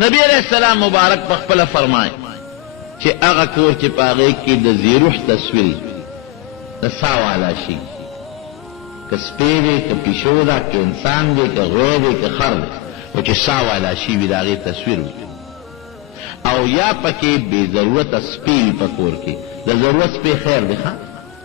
نبی علیہ السلام مبارک پخپله فرمای چې هغه کور چې په هغې کې د زیروح تصویر د سا والا شي، که سپی دی، که پیشو ده، که انسان دی، که غوی دی، که خر دی، خو چې سا والا شي وي د هغې تصویر وي. او یا پکې بې ضرورته سپي وي په کور کې. د ضرورت سپی خیر دی ښه،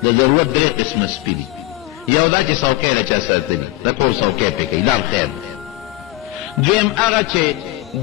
د ضرورت درې قسمه سپي دي. یو دا چې څوکۍ له چا ساتلي، د کور څوکۍ پې کوي، دا خیر دی. دویم هغه چې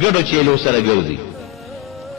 ګډو چیلو سره ګرځي،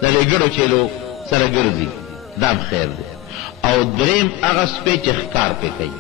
د دې ګډو چیلو سره ګرځي، دا خیر دی. او دریم هغه سپی چې ښکار پې کوي.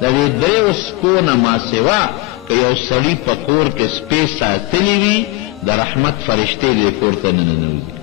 د دې دریو سپو نه ما سوا که یو سړي په کور کې سپی ساتلي وي، د رحمت فرشتې دې کور ته نه ننوځي.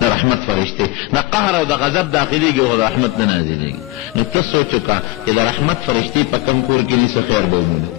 د رحمت فرشتې د قهر او د غضب داخلېږي خو د رحمت نه نازلېږي. نو ته سوچ وکړه چې د رحمت فرشتې په کم کور کې نیسه خیر به ومومي.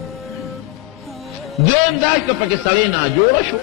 دویم دا که پکې سړی ناجوړه شو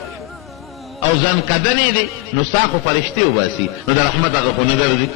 او ځان کدنې دی، نو سا خو فرشتې وباسي، نو د رحمت هغه خو نه ګرځي،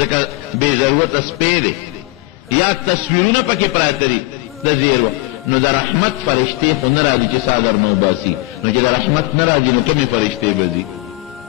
ځکه بې ضرورته سپی دی. یا تصویرونه پکې پراته دي د زیرو، نو د رحمت فرشتې خو نه راځي چې سا در نه وباسي. نو چې د رحمت نه راځي نو کومې فرشتې به ځي؟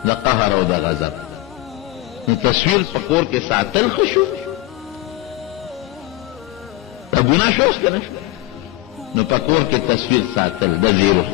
د قهر او د غضب. نو تصویر په کور کې ساتل ښه شو، د ګناه شو اوس که نه شو؟ نو په کور کې تصویر ساتل د زیرو.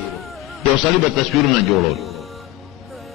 یو سړي به تصویرونه جوړول.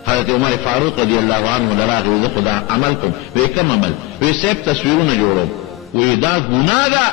حضرت عمر فاروق رضی الله عنه لراغی وزه خو دا عمل کوم. وی کم عمل؟ وی صاحب تصویرونه جوړول. وی دا ګناه ده،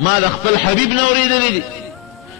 ما د خپل حبیب نه اورېدلی دي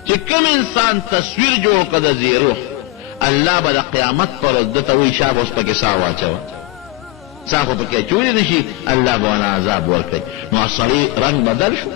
چې کوم انسان تصویر جوړ کړه د زیرو، الله به د قیامت پر ورځ ده ته وایي شابه اوس پکې سا واچوه. سا خو پکې اچولی نه شي، الله به ونه عذاب ورکوي. نو سړي رنګ بدل شو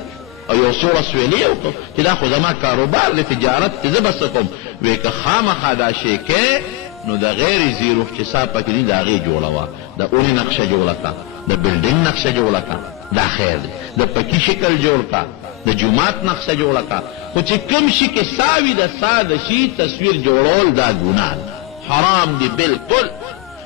او یو څو ورځ ویلې وکړو چې دا خو زما کاروبار دی، تجارت کې زه به څه کوم. وایي که خامخا دا شی کې نو د غیر زیروح چې سا پکې دي د هغې جوړه وه، د اونې نقشه جوړه کړه، د بلډینګ نقشه جوړه کړه، دا خیر دی. د پکي شکل جوړ کړه، د جومات نقشه جوړه کړه. خو چې کوم شي کې سا وي د سا د شي تصویر جوړول دا ګناه ده، حرام دی بالکل.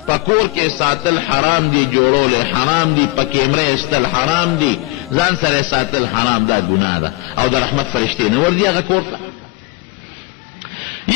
په کور کې ساتل حرام دی، جوړول حرام دی، په کیمره ایستل حرام دی، ځان سره ساتل حرام، دا ګناه ده. او د رحمت فرشتې نه ورځي هغه کور ته.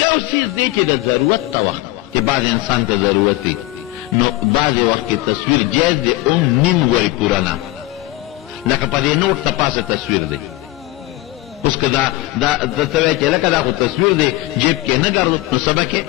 یو څیز دی چې د ضرورت ته وخت چې بعض انسان ته ضرورت وي، نو بعضې وخت کې تصویر جایز دی، نیم ورې پوره نه. لکه په دې نوټ ته پاسه تصویر دی. اوس که دا ته وایې چې لکه دا خو تصویر دی جیب کې نه ګرځو، نو سبا کې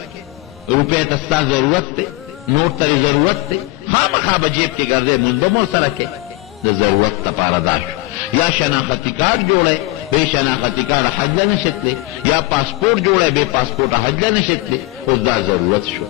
روپۍ ته ستا ضرورت دی، نوټ ته ضرورت دی، خامخا به جیب کې ګرځې، مونځ به مور سره کې د ضرورت لپاره دا شو. یا شناختی کارت جوړی بې شناختی کارت حج له نشي تللی، یا پاسپورټ جوړی بې پاسپورټه حج له نشي تللی. اوس دا ضرورت شو.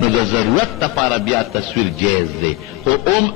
نو د ضرورت لپاره بیا تصویر جایز دی، خو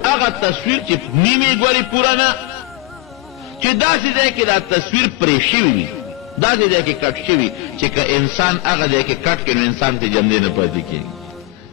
هغه تصویر چې نیمې ګورې پوره نه، چې داسې ځای کې دا تصویر پرې شوي وي، داسې ځای کې کټ شوي چې که انسان هغه ځای کې کټ کړي نو انسان ته جمدې نه پاتې کېږي.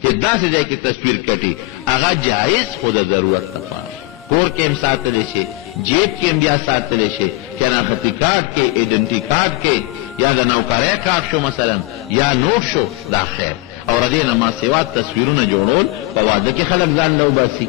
چې داسې ځای کې تصویر کټي هغه جایز، خو د ضرورت لپاره. کور کې هم ساتلی شي، جیب کې هم بیا ساتلی شي، شناختی کارت کې، ایډنټي کارت کې، یا د نوکرۍ کارت شو مثلا، یا نوټ شو، دا خیر. او ردې نه ما سوا تصویرونه جوړول په واده کې خلک ځان له وباسي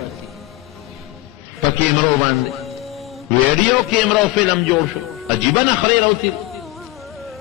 په کیمرو باندې. ویډیو کیمرا او فلم جوړ شو، عجیبه نخرې راوتې،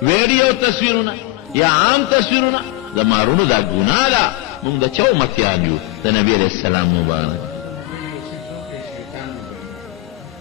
ویډیو تصویرونه یا عام تصویرونه د مارونو دا ګناه ده. موږ د چا امتیان یو؟ د نبي علیه السلام مبارک.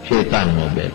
شیطان موبایل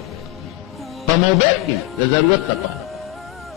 په موبایل کې د ضرورت لپاره،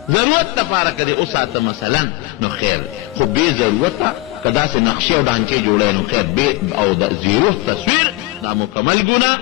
ضرورت لپاره که دې وساته مثلا نو خیر، خو بې ضرورته که داسې نقشې او ډانچې جوړی نو خیر. او د زیروح تصویر دا مکمل ګناه.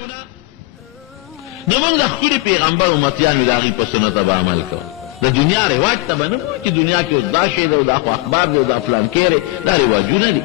نو موږ د ښکلي پیغمبر امتیان یو، د هغې په سنته به عمل کوو. د دنیا رواج ته به نه وایو چې دنیا کې اوس دا شی دی او دا خو اخبار دی او دا فلان کیری، دا رواجونه دي،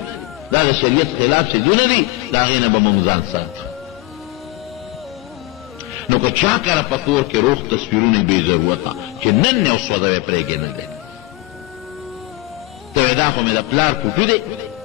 دا د شریعت خلاف څیزونه دي، د هغې نه به موږ ځان ساتو. نو که چا کره په کور کې روغ تصویرونه بې ضرورته چې نن یو سوده به پرېږدې نه دی، ته وایې دا خو مې د پلار فوټو دی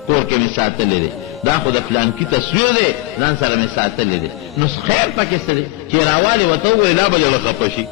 کور کې مې ساتلی دی، دا خو د فلانکي تصویر دی ځان سره مې ساتلی دی، نو خیر پکې څه دی چې راوالې ورته ووایې دا به دې خفه شي.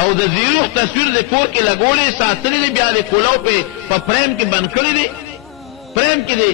او د زیروح تصویر د کور کې لګولی ساتلی دی، بیا د کولو په فریم کې بند کړی دی، فریم کې دی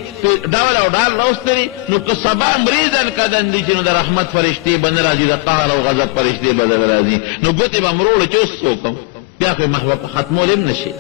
ډول او ډال راوستلی، نو که سبا مریضن کدن دی چې نو د رحمت فرشتې به نه راځي، د قهر او غضب فرشتې به دغه راځي، نو ګوتې به مروړه چې اوس څه وکړم، بیا خو یې ختمولی هم نه شي.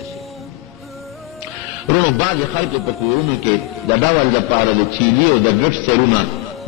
رونو بعضې خلکو په کورونو کې د ډول دپاره د چیلي او د ګټ سرونه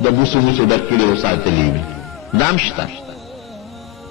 د بوسو موسو ډک کړي او ساتلي وي دا هم شته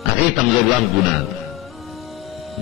هغې ته هم ضرورت ګناه ده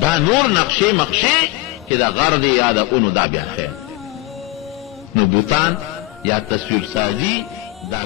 دا نور نقشې مقشې چې د غر دی یا د اونو دا بیا خیر نو بوتان یا تصویر سازی دا